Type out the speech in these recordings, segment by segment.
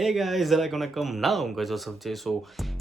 Hey guys எல்லாருக்கும் வணக்கம். நான் உங்கள் ஜோசப் ஜே. ஸோ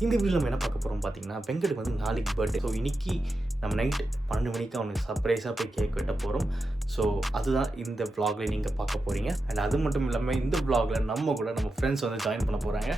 இந்த வீடியோ நம்ம என்ன பார்க்க போகிறோம் பார்த்தீங்கன்னா, வெங்கட் வந்து நாளைக்கு பர்த்டே. ஸோ இன்றைக்கி நம்ம நைட்டு 12 மணிக்கு அவனுக்கு சர்ப்ரைஸாக போய் கேக் வெட்ட போகிறோம். ஸோ அதுதான் இந்த vlogல நீங்கள் பார்க்க போகிறீங்க. அண்ட் அது மட்டும் இல்லாமல் இந்த vlogல நம்ம ஃப்ரெண்ட்ஸ் வந்து ஜாயின் பண்ண போகிறாங்க.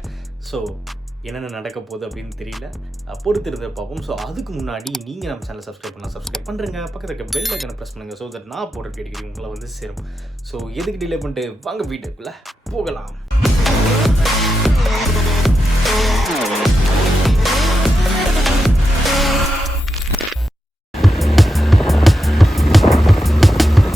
ஸோ என்னென்ன நடக்க போகுது அப்படின்னு தெரியல, பொறுத்திருந்த பார்ப்போம். ஸோ அதுக்கு முன்னாடி நீங்கள் நம்ம சேனலை சப்ஸ்கிரைப் பண்ணுறேங்க, பக்கத்தில் இருக்க பெல் ஐக்கனை ப்ரெஸ் பண்ணுங்கள். ஸோ தட் நான் போடுற கேட்குறீங்க உங்களை வந்து சேரும். ஸோ எதுக்கு டிலே பண்ணிட்டு வாங்க வீட்டுக்குள்ளே போகலாம்.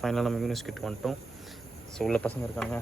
ஃபைனலாக நம்ம யூனிஸ் கிட்ட வந்துட்டோம். ஸோ உள்ள பசங்க இருக்காங்க,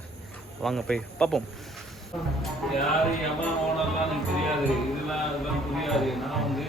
வாங்க போய் பார்ப்போம். யாரு எவன் ஓனர்லாம் எனக்கு தெரியாது, இதெல்லாம் புரியாது. நான் வந்து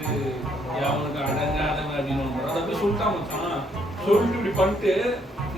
அவனுக்கு அடங்க அப்படின்னு அதை போய் சொல்லிட்டான் மச்சான். சொல்லிட்டு இப்படி பண்ணிட்டு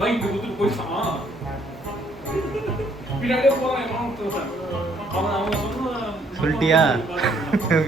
மைக் கொடுத்துட்டு போயிட்டான். பின்னாடியே போறான் அவன் அவன் சொன்ன சொல்லிட்டியா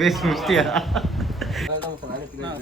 பேசி முடிச்சிட்டியா?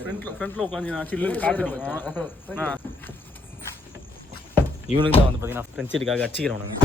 ஃப்ரண்ட்ல உட்காந்து நான் சில்லு காத்துருவான். இவனுக்கு தான் வந்து பார்த்தீங்கன்னா ஃப்ரெண்ட் சீட்டுக்காக அடிச்சிக்கிறவனுங்க.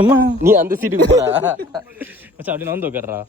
அம்மா நீ அந்த சீட்டுக்கு போடா மச்சான் அப்படின்னு வந்து உட்கார்றா.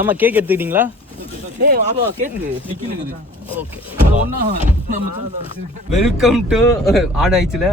ஆமா கேக் எடுத்துக்கிட்டீங்களா? ஏய் ஆமா கேக்குது நிக்குது. ஓகே. ஒண்ணா welcome to ஆடாய்ச்சில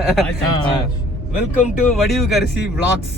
welcome to Vadivu கரிசி vlogs.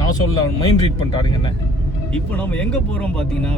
நான் சொல்ல மைண்ட் ரீட் பண்ணிட்டாருங்க என்ன. இப்போ நம்ம எங்க போறோம் பாத்தீங்கன்னா,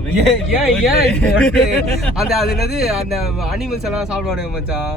அந்த அது என்னது அந்த அனிமல்ஸ் எல்லாம் சாப்பிடுவானுங்க மச்சான்.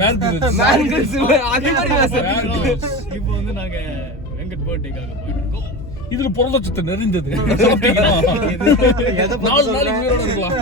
பேங்கிள்ஸ் அதே மாதிரி இப்போ வந்து நாங்க வெங்கட் பர்த்டேக்காக போயிட்டு இருக்கோம். இதுல புரதச்சத்து நிறைந்தது. நாலு நாளைக்கு உயிரோட இருக்கலாம்.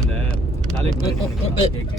அந்த சாலிட் கேக்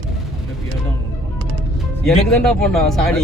எனக்கு தான்டா போனான் சாணி.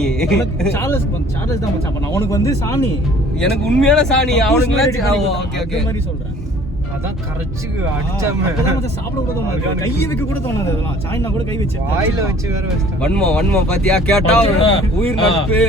சார்லஸ் தான் மச்சான் பண்ணா. உனக்கு வந்து சாணி, எனக்கு உண்மையான சாணி. அவனுக்கு ஓகே ஓகே மாதிரி சொல்றேன். அதான் கரைச்சு அடிச்சாம மச்சான் சாப்பிட கூட தோணாது, கை வைக்க கூட தோணாது. அதெல்லாம் சாணினா கூட கை வச்சு வாயில வச்சு வேற வச்சிட்டேன். வன்மம் பாத்தியா? கேட்டா உயிர் நட்பு.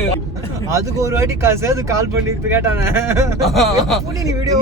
அதுக்கு ஒரு வாட்டி சேர்த்து கால் பண்ணிட்டு கேட்டானே,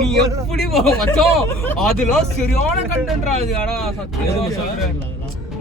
நீ எப்படி மச்சான் அதெல்லாம் சரியான கண்டென்ட்ரா அது. ஆனா சத்தியம்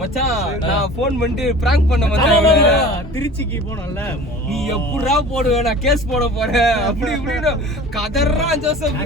மச்சான் நான் போன் பண்ணிட்டு பிராங்க் பண்ண மச்சான். திருச்சிக்கு போனோம்ல, நீ எப்படா போடுவ, நான் கேஸ் போட போறேன் அப்படி இப்படின்னு கதறான் ஜோசப்.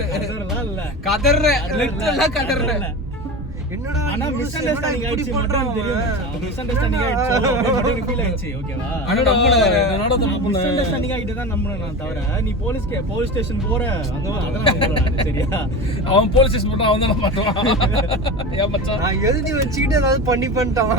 கதறேன் லிட்டரலா கதறேன். என்னடா ஆனா மிஸ் அண்டர்ஸ்டாண்டிங் ஆயிடுச்சு மட்டும் தெரியும் மச்சான். மிஸ் அண்டர்ஸ்டாண்டிங் ஆயிடுச்சு மட்டும் ஃபீல் ஆயிடுச்சு. ஓகேவா? ஆனா மிஸ் அண்டர்ஸ்டாண்டிங் ஆயிட்டு தான் நம்புறேன் நான். தவிர நீ போலீஸ் ஸ்டேஷன் போற அதெல்லாம் நம்புறேன். சரியா? அவன் போலீஸ் ஸ்டேஷன் போனா அவன் தான் பண்ணுவான். ஏன் மச்சான் நான் எழுதி வச்சுக்கிட்டு ஏதாவது பண்ணிட்டான்.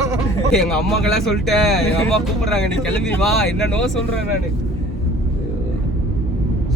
எங்க அம்மாக்கெல்லாம் சொல்லிட்டேன், எங்க அம்மா கூப்பிடுறாங்க நீ கிளம்பி வா என்னன்னோ சொல்றேன் நானு.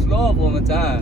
ஸ்லோவா போ மச்சான்.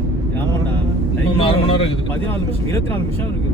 ஆமாடா, 4 மணி நேரம் இருக்குது. 14 நிமிஷம் 24 நிமிஷம் இருக்கு.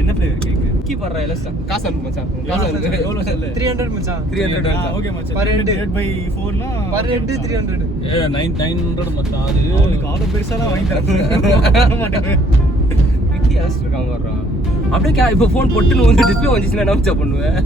என்ன ஃப்ளேவர் கேக்? கீ பண்ற எலஸ்டா காசு அனுப்பு மச்சான். காசு அனுப்பு. எவ்வளவு சொல்லு? 300 மச்சான். 300 ஓகே மச்சான். per head by 4 னா per head 300. 900 மச்சான். அது அவனுக்கு ஆர்டர் பெருசாலாம் வாங்கி தரேன். விக்கி அலஸ்ட் இருக்காங்க வர்றா. அப்படியே இப்போ ஃபோன் போட்டுன்னு வந்து டிஸ்ப்ளே வந்துச்சுனா என்ன மச்சான் பண்ணுவேன்?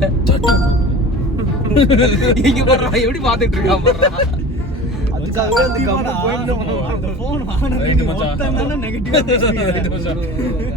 இங்க வர்றா எப்படி பாத்துட்டு இருக்கான் வர்றா. அதுக்காகவே அந்த கம்பெனி போயிட்டோம். அந்த ஃபோன் வாங்குனது மொத்தமா நெகட்டிவா பேசுறீங்க.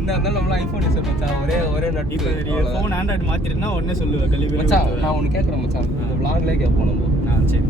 இருந்தாலும் நம்மள ஐபோன் யூஸ் மச்சான். ஒரே நட். இப்போ ஃபோன் ஆண்ட்ராய்டு மாத்திரனா உடனே சொல்லுவ டெலிவரி மச்சான். நான் ஒன்னு கேக்குறேன் மச்சான், இந்த vlogல கேப்போம் நம்ம. சரி.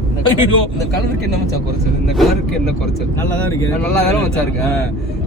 இந்த கலருக்கு என்ன மச்சான் குறைச்சல்? இந்த கலருக்கு என்ன குறைச்சல்? நல்லா தான் இருக்கு. நல்லா தான மச்சான் இருக்கு.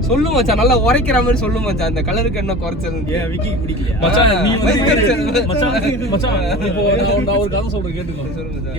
சொல்லு மச்சான், நல்லா உரைக்கிற மாதிரி சொல்லு மச்சான். இந்த கலருக்கு என்ன குறைச்சல்? ஏன் விக்கி பிடிக்கலையா மச்சான்? நீ வந்து மச்சான் இப்போ நான் ஒரு கதை சொல்றேன் கேட்டுக்கோ.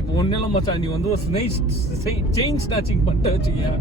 இப்போ ஒண்ணேல மச்சான் நீ வந்து ஒரு செயின் ஸ்நாச்சிங் பண்ணிட்டு வச்சியா?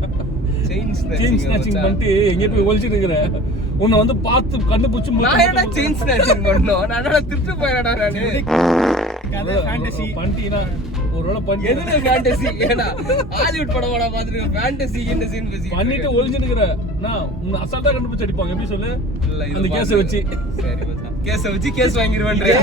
செயின் ஸ்நாச்சிங் பண்ணிட்டு எங்க போய் ஒளிச்சிட்டு இருக்கற? உன்னை வந்து பார்த்து கண்டுபிடிச்சு நான் என்ன செயின் ஸ்நாச்சிங் பண்ணோம்? நான் என்ன திருட்டு போயடா நானு? கதை ஃபேண்டசி பண்ணிட்டீனா ஒருவேளை பண்ணி எதுல ஃபேண்டசி? ஏடா ஹாலிவுட் படமாடா பாத்துட்டு ஃபேண்டசி என்னசின்னு பேசி பண்ணிட்டு ஒளிஞ்சிட்டு இருக்கற. நான் உன்னை அசால்ட்டா கண்டுபிடிச்சு அடிப்பாங்க. எப்படி சொல்லு? அந்த கேஸை வச்சு. சரி மச்சான், கேஸை வச்சு கேஸ் வாங்கிடுவேன்றே.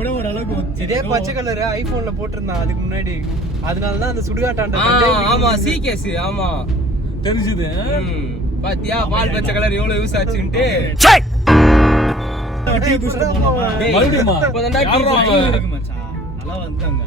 கூட ஒரு அளவுக்கு இதே பச்சை கலர் ஐபோன்ல போட்டிருந்தான் அதுக்கு முன்னாடி. அதனால தான் அந்த சுடுகாட்டாண்ட. ஆமா சி கேஸ். ஆமா தெரிஞ்சுது. பாத்தியா பால் பச்சை கலர் எவ்வளவு யூஸ் ஆச்சுன்ட்டு. மறுபடியுமா இப்பதான்டா இருக்கு மச்சான். நல்லா வந்தாங்க.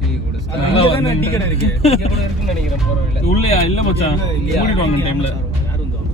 டீ குடிச்சா நல்லா வந்து டீ கடை இருக்கு. இங்க கூட இருக்குன்னு நினைக்கிறேன் போற வழியில. உள்ளயா? இல்ல மச்சான், மூடிடுவாங்க டைம்ல. யார் வந்தோம்?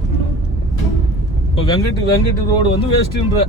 இப்போ வெங்கட் ரோடு வந்து வேஸ்ட்ன்ற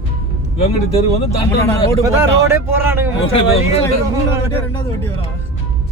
வெங்கட தெரு வந்து தாண்டணும். இப்பதான் ரோடே போறானுங்க மச்சான். வழியே இல்ல. மூணாவது வாட்டி ரெண்டாவது வாட்டி வரா.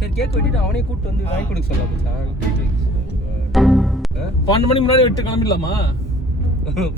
சரி கேக் வெட்டிட்டு அவனே கூட்டு வந்து வாங்கி கொடுக்க சொல்லலாம் மச்சான். 12 மணி முன்னாடி விட்டு கிளம்பிடலாமா?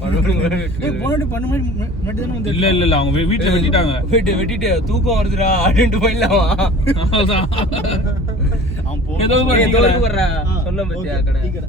12 மணி முன்னாடி ஏய் போனடி 12 மணி முன்னாடி தான வந்து. இல்ல அவங்க வீட்டுல வெட்டிட்டாங்க. வெட்டிட்டு தூக்கம் வருதுடா அப்படின்ட்டு போயிடலாமா? அவ்வளவுதான். அவன் போ. ஏதோ வர்ற சொன்ன பத்தியா கடை. டீ கடை.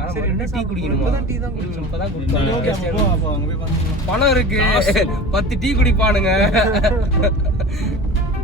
ஆனா சரி டீ குடிக்கணுமா? இப்பதான் டீ தான் குடிச்சோம். இப்பதான் ஓகே குடிச்சோம். அப்போ அங்க போய் பாத்துக்கலாம். பணம் இருக்கு 10 டீ குடிப்பானுங்க.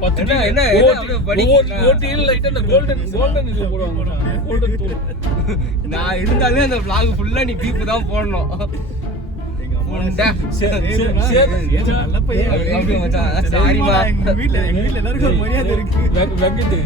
10 என்ன என்ன அப்படியே படி ஓட்டியில் லைட்டா அந்த கோல்டன் இது போடுவாங்க. கோல்டன் தூள். நான் இருந்தாலே அந்த vlog ஃபுல்லா நீ பீப் தான் போடணும். எங்க அம்மா உண்டா? நல்ல பையன். அப்படியே மச்சான் சாரிமா. எங்க வீட்ல எல்லாருக்கும் ஒரு மரியாதை இருக்கு. வெங்கட்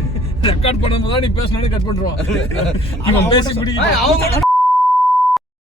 ரெக்கார்ட் பண்ணும்போது நீ பேசணும்னு கட் பண்றான். இவன் பேசி முடிக்கிட்டான்.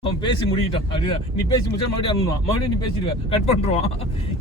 அவன் பேசி முடிக்கிட்டான். அப்படின்னா நீ பேசி முடிச்சா மறுபடியும் அனுப்புவான். மறுபடியும் நீ பேசிடுவ கட் பண்றான்.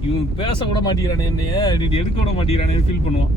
இவன் பேச கூட மாட்டேங்கிறானே, என்னைய எடுக்க விட மாட்டேங்கிறானே ஃபீல் பண்ணுவான்.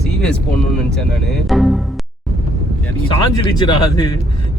சீரியஸ் போடணும்னு நினைச்சேன் நானு. சாஞ்சிடுச்சுடா அது.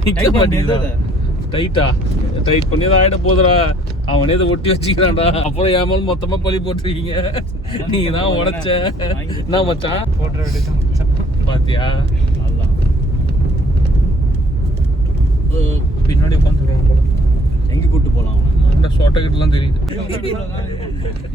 நிக்க டைட் மாட்டேங்குதா? பண்ணியது. டைட்டா டைட் பண்ணி தான் ஆயிட போதுடா. அவனே இதை ஒட்டி வச்சுக்கிறான்டா. அப்புறம் ஏமால் மொத்தமா பழி போட்டுருவீங்க. நீங்க தான் உடைச்ச. என்ன மச்சான் போட்ற வேண்டியதான் மச்சான். பாத்தியா? அல்லாஹ். பின்னாடி உட்காந்துருவான் போல. எங்க கூட்டி போலாம் அவன? இந்த சொட்டை கிட்டலாம் தெரியுது.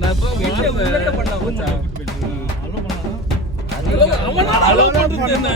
நான் இப்போ முன்னாடி பண்ணா மச்சான். அலோ பண்ணலாம். அவனால அலோவ் பண்றது என்ன?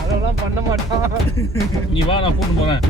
அதெல்லாம் பண்ண மாட்டான். நீ வா, நான் கூட்டு போறேன்.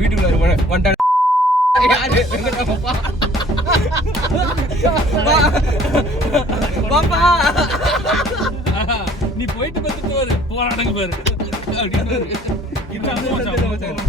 வீட்டுக்குள்ள வந்துட்டான். யாரு? பாப்பா. பாப்பா. நீ போயிட்டு பார்த்துட்டு வரு. போராடுங்க பாரு.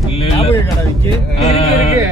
இல்ல ஞாபகம் கடை விக்கி. இருக்கு.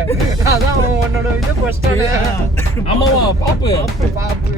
அதான் அவன் உன்னோட இது ஃபர்ஸ்ட் ஆமாவா பாப்பு பாப்பு.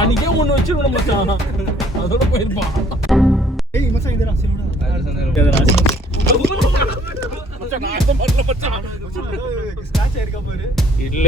அன்னைக்கே ஒண்ணு வச்சிருக்கணும் மச்சான். அதோட போயிருப்பான். ஏய் மச்சான் இதரா சிவுடா. இதரா. மச்சான் நான் என்ன பண்ணல மச்சான். ஸ்கிராட்ச் ஆயிருக்கா பாரு. இல்ல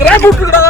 கிராக் விட்டுடா.